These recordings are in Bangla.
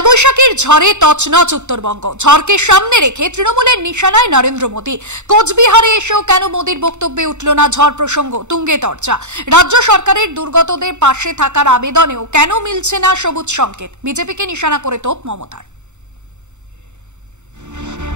কালবৈশাখীর ঝড়ে তছনছ উত্তরবঙ্গ। ঝড়কে সামনে রেখে তৃণমূলের নিশানায় নরেন্দ্র মোদী। কোচবিহারে এসেও কেন মোদীর বক্তব্যে উঠল না ঝড় প্রসঙ্গ? তুঙ্গে চর্চা। রাজ্য সরকারের দুর্গতদের পাশে থাকার আবেদনেও কেন মিলছে না সবুজ সংকেত? বিজেপিকে নিশানা করে তোপ মমতার।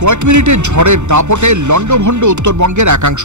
কয়েক মিনিটের ঝড়ের দাপটে লন্ডভন্ড উত্তরবঙ্গের একাংশ।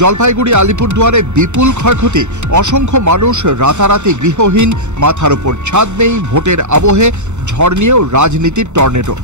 জলপাইগুড়ি আলিপুরদুয়ারে বিপুল ক্ষয়ক্ষতি, অসংখ্য মানুষ রাতারাতি গৃহহীন, মাথার উপর ছাদ নেই। ভোটের আবহে ঝড় নিয়েও রাজনীতির টর্নেডো।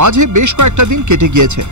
মাঝে বেশ কয়েকটা দিন কেটে গিয়েছে।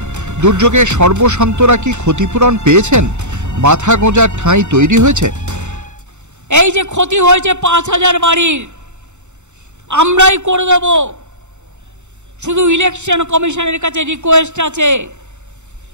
দুর্যোগে সর্বশান্তরা কি ক্ষতিপূরণ পেয়েছেন? মাথা গোঁজার ঠাঁই তৈরি হয়েছে? এই যে ক্ষতি হয়েছে ৫,০০০ বাড়ির, আমরাই করে দেব। শুধু ইলেকশন কমিশনের কাছে রিকোয়েস্ট আছে,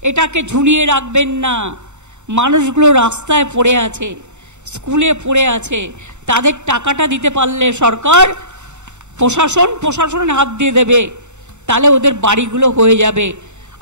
এটাকে ঝুলিয়ে রাখবেন না। মানুষগুলো রাস্তায় পড়ে আছে, স্কুলে পড়ে আছে, তাদের টাকাটা দিতে পারলে সরকার প্রশাসনের হাত দিয়ে দেবে, তাহলে ওদের বাড়িগুলো হয়ে যাবে।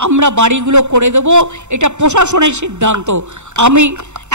আমরা বাড়িগুলো করে দেব, এটা প্রশাসনের সিদ্ধান্ত। আমি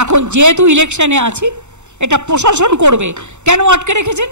এখন যেহেতু ইলেকশনে আছি, এটা প্রশাসন করবে। কেন আটকে রেখেছেন?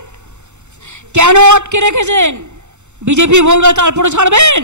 কেন আটকে রেখেছেন? বিজেপি বলবে তারপরে ছাড়বেন?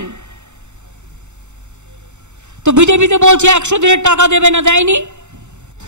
তো বিজেপিতে বলছে ১০০ দিনের টাকা দেবে না, দেয়নি।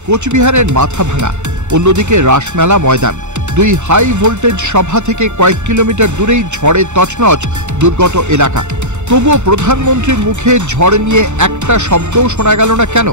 কোচবিহারের মাথা ভাঙা, অন্যদিকে রাসমেলা ময়দান। দুই হাই ভোল্টেজ সভা থেকে কয়েক কিলোমিটার দূরেই ঝড়ে তছনছ দুর্গত এলাকা। তবুও প্রধানমন্ত্রীর মুখে ঝড় নিয়ে একটা শব্দও শোনা গেল না কেন?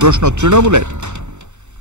প্রশ্ন তৃণমূলের।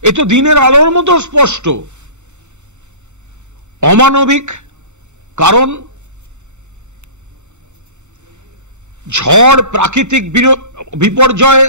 এ তো দিনের আলোর মতো স্পষ্ট। অমানবিক, কারণ ঝড়, প্রাকৃতিক বিপর্যয়,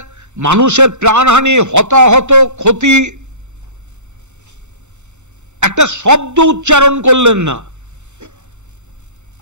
মানুষের প্রাণহানি, হতাহত, ক্ষতি, একটা শব্দ উচ্চারণ করলেন না।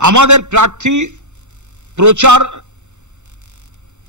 আমাদের প্রার্থী প্রচার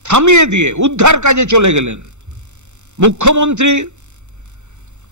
থামিয়ে দিয়ে উদ্ধার কাজে চলে গেলেন। মুখ্যমন্ত্রী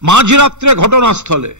মাঝরাত্রে ঘটনাস্থলে,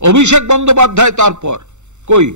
অভিষেক বন্দ্যোপাধ্যায় তারপর কই?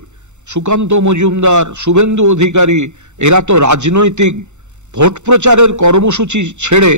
সুকান্ত মজুমদার, শুভেন্দু অধিকারী, এরা তো রাজনৈতিক ভোট প্রচারের কর্মসূচি ছেড়ে,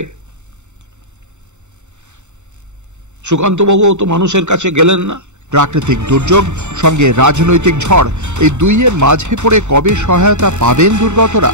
সুকান্তবাবুও তো মানুষের কাছে গেলেন না। প্রাকৃতিক দুর্যোগ সঙ্গে রাজনৈতিক ঝড়, এই দুইয়ের মাঝে পড়ে কবে সহায়তা পাবেন দুর্গতরা?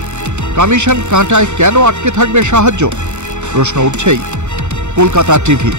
কমিশন কাঁটায় কেন আটকে থাকবে সাহায্য? প্রশ্ন উঠছেই। কলকাতা টিভি।